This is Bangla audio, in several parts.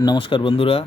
নমস্কার বন্ধুরা,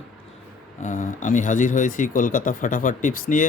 আমি হাজির হয়েছি কলকাতা ফাটাফাট টিপস নিয়ে।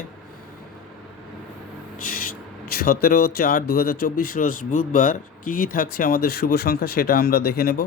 17/4/2024 রোজ বুধবার কী কী থাকছে আমাদের শুভ সংখ্যা সেটা আমরা দেখে নেব।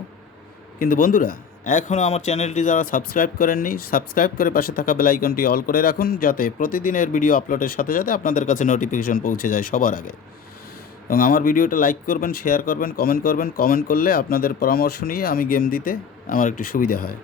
কিন্তু বন্ধুরা, এখনও আমার চ্যানেলটি যারা সাবস্ক্রাইব করেননি, সাবস্ক্রাইব করে পাশে থাকা বেল আইকনটি অল করে রাখুন, যাতে প্রতিদিনের ভিডিও আপলোডের সাথে সাথে আপনাদের কাছে নোটিফিকেশন পৌঁছে যায় সবার আগে। এবং আমার ভিডিওটা লাইক করবেন, শেয়ার করবেন, কমেন্ট করবেন। কমেন্ট করলে আপনাদের পরামর্শ নিয়ে আমি গেম দিতে আমার একটু সুবিধা হয়।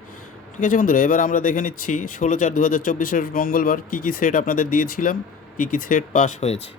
ঠিক আছে বন্ধুরা, এবার আমরা দেখে নিচ্ছি 16/4/2024 মঙ্গলবার কী কী সেট আপনাদের দিয়েছিলাম, কী কী সেট পাস হয়েছে।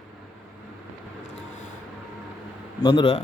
বন্ধুরা,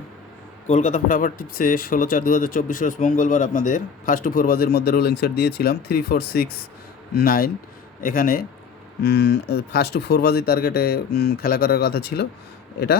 কলকাতা ফাটাফাট টিপসে 16/4/2024 মঙ্গলবার আপনাদের ফার্স্ট টু ফোর বাজের মধ্যে রোলিং সেট দিয়েছিলাম 3469। এখানে ফার্স্ট টু ফোর বাজি টার্গেটে খেলা করার কথা ছিল। এটা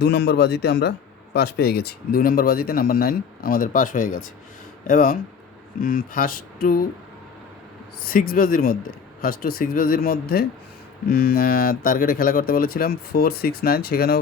2 নম্বর বাজিতে আমরা পাস পেয়ে গেছি। 2 নম্বর বাজিতে নাম্বার 9 আমাদের পাস হয়ে গেছে। এবং ফার্স্ট টু সিক্স বাজির মধ্যে টার্গেটে খেলা করতে বলেছিলাম 469, সেখানেও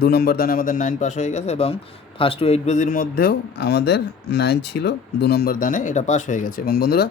2 নম্বর দানে আমাদের 9 পাস হয়ে গেছে। এবং ফার্স্ট টু 8 বাজির মধ্যেও আমাদের 9 ছিল, 2 নম্বর দানে এটা পাস হয়ে গেছে। এবং বন্ধুরা,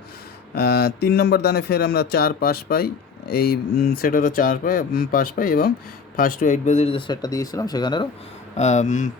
3 নম্বর দানে ফের আমরা 4 পাস পাই, এই সেটারও 4 পাস পাই। এবং ফার্স্ট টু 8 বাজির যে সেটটা দিয়েছিলাম সেখানেরও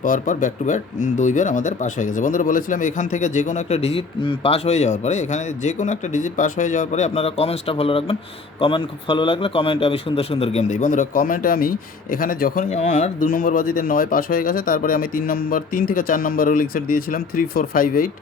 পরপর ব্যাক টু ব্যাক 2 বার আমাদের পাস হয়ে গেছে। বন্ধুরা, বলেছিলাম এখান থেকে যে কোনো একটা ডিজিট পাস হয়ে যাওয়ার পরে, এখানে যে কোনো একটা ডিজিট পাস হয়ে যাওয়ার পরে আপনারা কমেন্টসটা ফলো রাখবেন। কমেন্ট ভালো লাগলে কমেন্টে আমি সুন্দর সুন্দর গেম দিই। বন্ধুরা, কমেন্টে আমি এখানে যখনই আমার 2 নম্বর বাজিতে 9 পাস হয়ে গেছে, তারপরে আমি 3 থেকে 4 নম্বর রোলিং সেট দিয়েছিলাম 3458,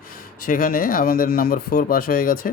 সেখানে আমাদের নাম্বার 4 পাস হয়ে গেছে।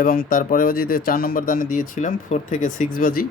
এবং তারপরে বাজিতে 4 নম্বর দানে দিয়েছিলাম 4 থেকে 6 বাজি,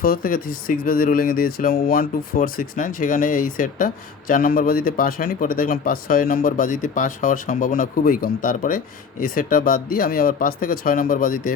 4 থেকে 6 বাজি রোলিংয়ে দিয়েছিলাম 12469, সেখানে এই সেটটা 4 নম্বর বাজিতে পাস হয়নি। পরে দেখলাম 5-6 নম্বর বাজিতে পাস হওয়ার সম্ভাবনা খুবই কম। তারপরে এই সেটটা বাদ দিয়ে আমি আবার 5 থেকে 6 নম্বর বাজিতে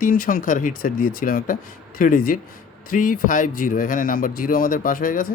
3 সংখ্যার হিট সেট দিয়েছিলাম, একটা 3 ডিজিট 350, এখানে নাম্বার 0 আমাদের পাস হয়ে গেছে।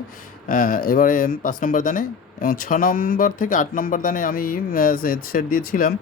এবারে 5 নম্বর দানে এবং 6 নম্বর থেকে 8 নম্বর দানে আমি সেট দিয়েছিলাম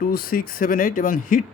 2678 এবং হিট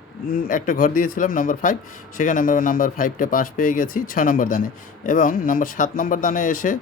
একটা ঘর দিয়েছিলাম নাম্বার 5, সেখানে আমরা নাম্বার 5টা পাস পেয়ে গেছি 6 নম্বর দানে। এবং নাম্বার 7 নম্বর দানে এসে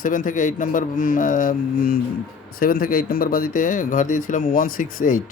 7 থেকে 8 নম্বর বাজিতে ঘর দিয়েছিলাম 168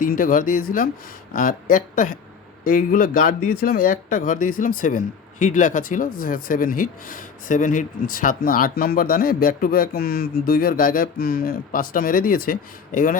3টে ঘর দিয়েছিলাম। আর একটা এইগুলো গার্ড দিয়েছিলাম, একটা ঘর দিয়েছিলাম 7 হিট লেখা ছিল, 7 হিট 8 নম্বর দানে ব্যাক টু ব্যাক 2 বার গায়ে গায়ে 5টা মেরে দিয়েছে। এখানে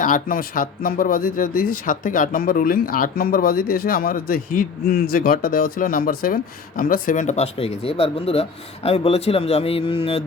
7 নম্বর বাজিতে দিয়েছি, 7 থেকে 8 নম্বর রুলিং। 8 নম্বর বাজিতে এসে আমার যে হিট যে ঘরটা দেওয়া ছিল নাম্বার 7, আমরা 7টা পাস পেয়ে গেছি। এবার বন্ধুরা, আমি বলেছিলাম যে আমি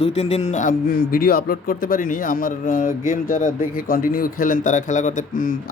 2-3 দিন ভিডিও আপলোড করতে পারিনি। আমার গেম যারা দেখে কন্টিনিউ খেলেন, তারা খেলা করতে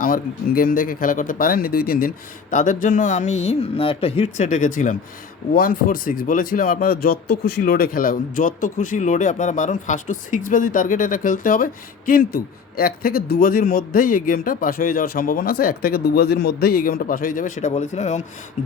আমার গেম দেখে খেলা করতে পারেননি 2-3 দিন, তাদের জন্য আমি একটা হিট সেট রেখেছিলাম 146। বলেছিলাম আপনারা যত খুশি লোডে আপনারা মারুন, ফার্স্ট টু 6 বাজি টার্গেট এটা খেলতে হবে। কিন্তু 1 থেকে 2 বাজির মধ্যেই এই গেমটা পাস হয়ে যাওয়ার সম্ভাবনা আছে, 1 থেকে 2 বাজির মধ্যেই এই গেমটা পাস হয়ে যাবে সেটা বলেছিলাম। এবং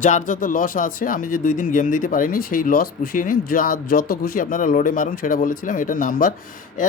যার যত লস আছে, আমি যে 2 দিন গেম দিতে পারিনি, সেই লস পুষিয়ে নিন, যত খুশি আপনারা লোডে মারুন সেটা বলেছিলাম। এটা নাম্বার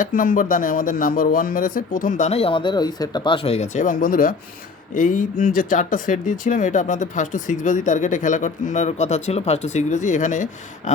1 নম্বর দানে আমাদের নাম্বার 1 মেরেছে, প্রথম দানেই আমাদের ওই সেটটা পাস হয়ে গেছে। এবং বন্ধুরা, এই যে 4টা সেট দিয়েছিলাম, এটা আপনাদের ফার্স্ট টু 6 বাজি টার্গেটে খেলা করার কথা ছিল, ফার্স্ট টু 6 বাজি। এখানে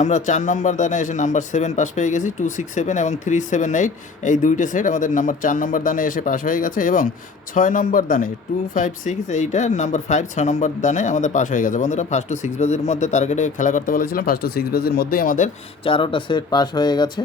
আমরা 4 নম্বর দানে এসে নাম্বার 7 পাস পেয়ে গেছি 267 এবং 378, এই দুইটা সেট আমাদের নাম্বার 4 নম্বর দানে এসে পাস হয়ে গেছে। এবং 6 নম্বর দানে 256, এইটা নাম্বার 5 6 নম্বর দানে আমাদের পাস হয়ে গেছে। বন্ধুরা, ফার্স্ট টু 6 বাজির মধ্যে টার্গেটে খেলা করতে বলেছিলাম, ফার্স্ট টু 6 বাজির মধ্যেই আমাদের 4টা সেট পাস হয়ে গেছে।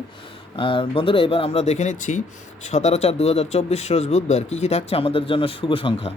আর বন্ধুরা, এবার আমরা দেখে নিচ্ছি 17/4/2024 রোজ বুধবার কী কী থাকছে আমাদের জন্য শুভ সংখ্যা।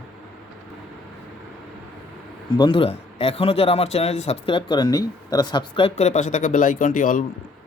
বন্ধুরা, এখনও যারা আমার চ্যানেলটি সাবস্ক্রাইব করেননি, তারা সাবস্ক্রাইব করে পাশে থাকা বেল আইকনটি অল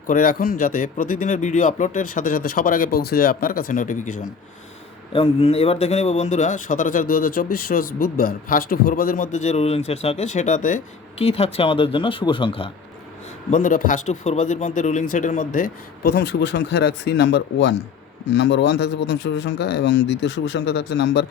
করে রাখুন, যাতে প্রতিদিনের ভিডিও আপলোডের সাথে সাথে সবার আগে পৌঁছে যায় আপনার কাছে নোটিফিকেশন। এবং এবার দেখে নেব বন্ধুরা, 17/4/2024 রোজ বুধবার ফার্স্ট টু 4 বাজির মধ্যে যে রুলিং সেট থাকে সেটাতে কী থাকছে আমাদের জন্য শুভ সংখ্যা। বন্ধুরা, ফার্স্ট টু 4 বাজির মধ্যে রুলিং সেটের মধ্যে প্রথম শুভ সংখ্যা রাখছি নাম্বার 1 থাকছে প্রথম শুভ সংখ্যা। এবং দ্বিতীয় শুভ সংখ্যা থাকছে নাম্বার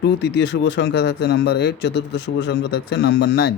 2, তৃতীয় শুভ সংখ্যা থাকছে নাম্বার 8, চতুর্থ শুভ সংখ্যা থাকছে নাম্বার 9।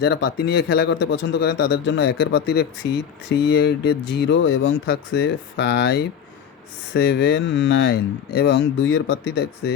যারা পাতি নিয়ে খেলা করতে পছন্দ করেন তাদের জন্য 1-এর পাতি রাখছি 380 এবং থাকছে 579। এবং 2-এর পাতি থাকছে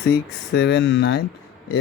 679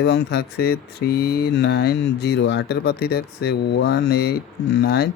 এবং থাকছে 390। 8-এর পাতি থাকছে 189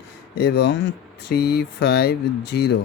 এবং 350।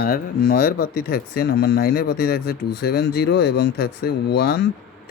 আর 9-এর পাতি থাকছে নাম্বার 9-এর পাতি থাকছে 270 এবং থাকছে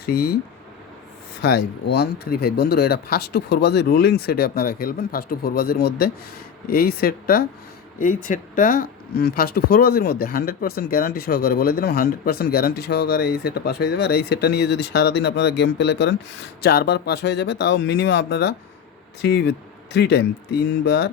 135 বন্ধুরা, এটা ফার্স্ট টু 4 বাজি রুলিং সেটে আপনারা খেলবেন। ফার্স্ট টু 4 বাজির মধ্যে এই সেটটা ফার্স্ট টু 4 বাজির মধ্যে 100% গ্যারান্টি সহকারে বলে দিলাম, 100% গ্যারান্টি সহকারে এই সেটটা পাস হয়ে যাবে। আর এই সেটটা নিয়ে যদি সারাদিন আপনারা গেম প্লে করেন 4 বার পাস হয়ে যাবে, তাও মিনিমাম আপনারা থ্রি টাইম 3 বার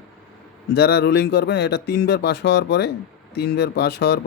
যারা রুলিং করবেন, এটা 3 বার পাস হওয়ার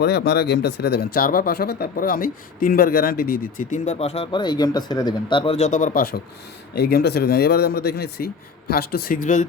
পরে আপনারা গেমটা ছেড়ে দেবেন। 4 বার পাস হবে, তারপরে আমি 3 বার গ্যারান্টি দিয়ে দিচ্ছি। 3 বার পাস হওয়ার পরে এই গেমটা ছেড়ে দেবেন, তারপরে যতবার পাস হোক এই গেমটা ছেড়ে দেবেন। এবারে আমরা দেখে নিচ্ছি ফার্স্ট টু 6 বাজি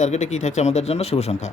টার্গেটে কী থাকছে আমাদের জন্য শুভ সংখ্যা।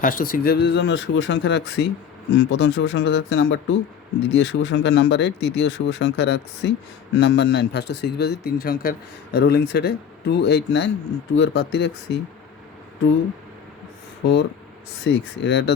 ফার্স্ট টু 6 বাজির জন্য শুভ সংখ্যা রাখছি, প্রথম শুভ সংখ্যা থাকছে নাম্বার 2, দ্বিতীয় শুভ সংখ্যা নাম্বার 8, তৃতীয় শুভ সংখ্যা রাখছি নাম্বার 9। ফার্স্ট টু 6 বাজি 3 সংখ্যার রোলিং সেটে 2, 8, 9, 2 এর পাত্তি রাখছি 2, 4, 6। এটা একটা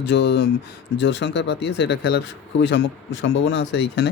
জোর সংখ্যার পাতি আছে, এটা খেলার খুবই সম্ভাবনা আছে এইখানে।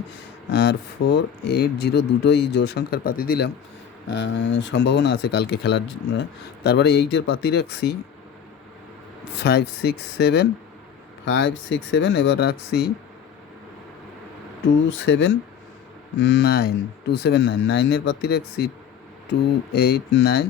আর 4, 8, 0 দুটোই জোর সংখ্যার পাতি দিলাম, সম্ভাবনা আছে কালকে খেলার জন্য। তারপরে 8-এর পাতি রাখছি 5, 6, 7, এবার রাখছি 2, 7, 9, 9-এর পাতি রাখছি 2, 8, 9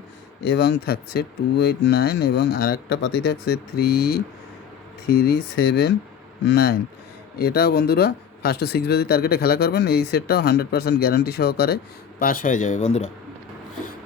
এবং থাকছে 2, 8, 9 এবং আর একটা পাতি থাকছে 3, 7, 9। এটাও বন্ধুরা ফার্স্ট টু 6 বাজি টার্গেটে খেলা করবেন, এই সেটটাও 100% গ্যারান্টি সহকারে পাস হয়ে যাবে বন্ধুরা।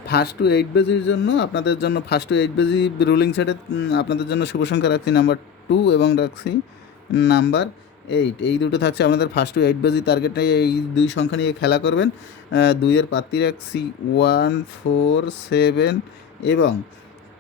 ফার্স্ট টু 8 বাজির জন্য আপনাদের জন্য ফার্স্ট টু 8 বাজি রুলিং সেটে আপনাদের জন্য শুভ সংখ্যা রাখছি নাম্বার 2 এবং রাখছি নাম্বার 8। এই দুটো থাকছে আপনাদের ফার্স্ট টু 8 বাজি টার্গেটে, এই দুই সংখ্যা নিয়ে খেলা করবেন। 2-এর পাত্তি রাখছি 1, 4, 7 এবং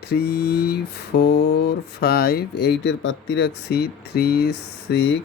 3, 4, 5, 8-এর পাত্তি রাখছি 3, 6,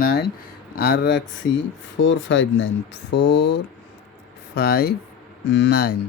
9 আর রাখছি 4, 5, 9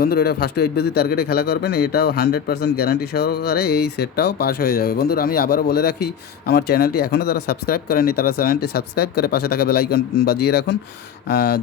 বন্ধুরা। এটা ফার্স্ট টু 8 বাজি টার্গেটে খেলা করবেন, এটাও 100% গ্যারান্টি সহকারে এই সেটটাও পাস হয়ে যাবে বন্ধুরা। আমি আবারও বলে রাখি, আমার চ্যানেলটি এখনও যারা সাবস্ক্রাইব করেনি তারা চ্যানেলটি সাবস্ক্রাইব করে পাশে থাকা বেল আইকন বাজিয়ে রাখুন,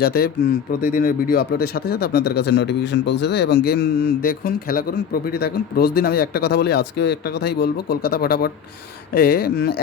যাতে প্রতিদিনের ভিডিও আপলোডের সাথে সাথে আপনাদের কাছে নোটিফিকেশন পৌঁছে যায়। এবং গেম দেখুন, খেলা করুন, প্রফিটে থাকুন। রোজ দিন আমি একটা কথা বলি, আজকেও একটা কথাই বলবো, কলকাতা ফটাফট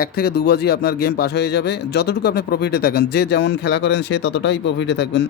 1 থেকে 2 বাজি আপনার গেম পাস হয়ে যাবে। যতটুকু আপনি প্রফিটে থাকেন, যে যেমন খেলা করেন সে ততটাই প্রফিটে থাকবেন।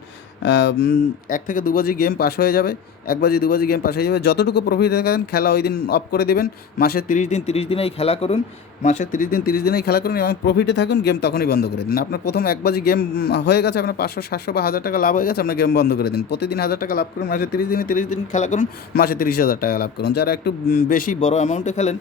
1 থেকে 2 বাজি গেম পাস হয়ে যাবে, 1 বাজি 2 বাজি গেম পাস হয়ে যাবে। যতটুকু প্রফিটে থাকেন খেলা ওই দিন অফ করে দেবেন। মাসে 30 দিনেই খেলা করুন, মাসে 30 দিনেই খেলা করুন এবং প্রফিটে থাকুন। গেম তখনই বন্ধ করে দিন। আপনার প্রথম 1 বাজি গেম হয়ে গেছে, আপনার 500, 700 বা 1000 টাকা লাভ হয়ে গেছে, আপনার গেম বন্ধ করে দিন। প্রতিদিন 1000 টাকা লাভ করুন, মাসে 30 দিন খেলা করুন, মাসে 30,000 টাকা লাভ করুন। যারা একটু বেশি বড় অ্যামাউন্টে খেলেন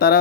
তারা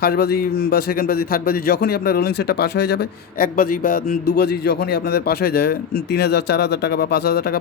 ফার্স্ট বাজি বা সেকেন্ড বাজি, থার্ড বাজি যখনই আপনার রোলিং সেটটা পাস হয়ে যাবে, 1 বাজি বা 2 বাজি যখনই আপনাদের পাস হয়ে যাবে, 3,000, 4,000 টাকা বা 5,000 টাকা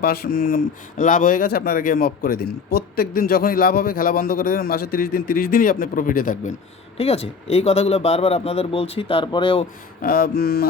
লাভ হয়ে গেছে, আপনারা গেম অফ করে দিন। প্রত্যেক দিন যখনই লাভ হবে খেলা বন্ধ করে দেবেন। মাসে 30 দিনই আপনি প্রফিটে থাকবেন, ঠিক আছে? এই কথাগুলো বারবার আপনাদের বলছি। তারপরেও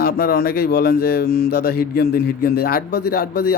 আপনারা অনেকেই বলেন যে দাদা হিট গেম দিন। 8 বাজি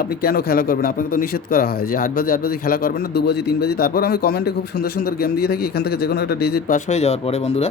আপনি কেন খেলা করবেন? আপনাকে তো নিষেধ করা হয় যে 8 বাজি খেলা করবেন না, 2 বাজি 3 বাজি। তারপর আমি কমেন্টে খুব সুন্দর গেম দিয়ে থাকি। এখান থেকে যে কোনো একটা ডিজিট পাস হয়ে যাওয়ার পরে বন্ধুরা,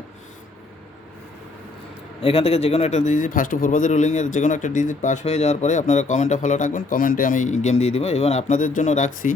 এখান থেকে যে কোনো একটা ডিজিট ফার্স্ট টু 4 বাজি রুলিংয়ের যে কোনো একটা ডিজিট পাস হয়ে যাওয়ার পরে আপনারা কমেন্টে ফলো রাখবেন, কমেন্টে আমি গেম দিয়ে দিব। এবার আপনাদের জন্য রাখছি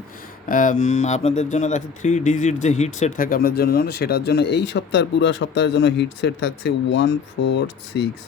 3 ডিজিট যে হিট সেট থাকে আপনাদের জন্য, সেটার জন্য এই সপ্তাহের পুরো সপ্তাহের জন্য হিট সেট থাকছে 146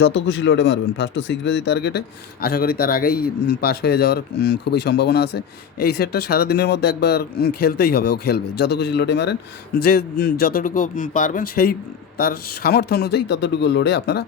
যত খুশি লোডে মারবেন ফার্স্ট টু 6 বাজি টার্গেটে। আশা করি তার আগেই পাস হয়ে যাওয়ার খুবই সম্ভাবনা আছে। এই সেটটা সারাদিনের মধ্যে একবার খেলতেই হবে, ও খেলবে। যত খুশি লোডে মারেন, যে যতটুকু পারবেন সেই তার সামর্থ্য অনুযায়ী ততটুকু লোডে আপনারা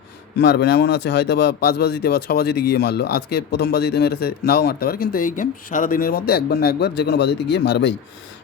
মারবেন। এমন আছে হয়তো বা 5 বাজিতে বা 6 বাজিতে গিয়ে মারলো, আজকে প্রথম বাজিতে মেরেছে, নাও মারতে পারে, কিন্তু এই গেম সারাদিনের মধ্যে একবার না একবার যে কোনো বাজিতে গিয়ে মারবেই।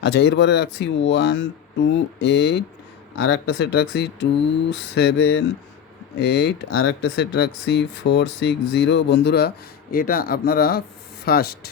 আচ্ছা, এরপরে রাখছি 1, 2, 8, আর একটা সেট রাখছি 2, 7, 8, আর একটা সেট রাখছি 4, 6, 0 বন্ধুরা। এটা আপনারা ফার্স্ট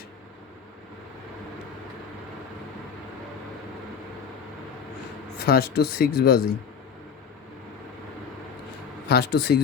টু 6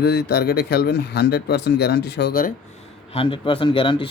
বাজি টার্গেটে খেলবেন 100% গ্যারান্টি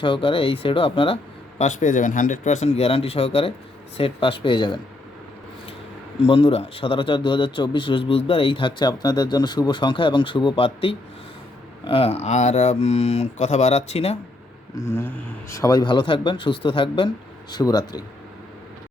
সহকারে এই সেটও আপনারা পাস পেয়ে যাবেন। 100% গ্যারান্টি সহকারে সেট পাস পেয়ে যাবেন বন্ধুরা। 17/4/2024 রোজ বুধবার এই থাকছে আপনাদের জন্য শুভ সংখ্যা এবং শুভ পাত্রী। আর কথা বাড়াচ্ছি না, সবাই ভালো থাকবেন, সুস্থ থাকবেন। শুভরাত্রি।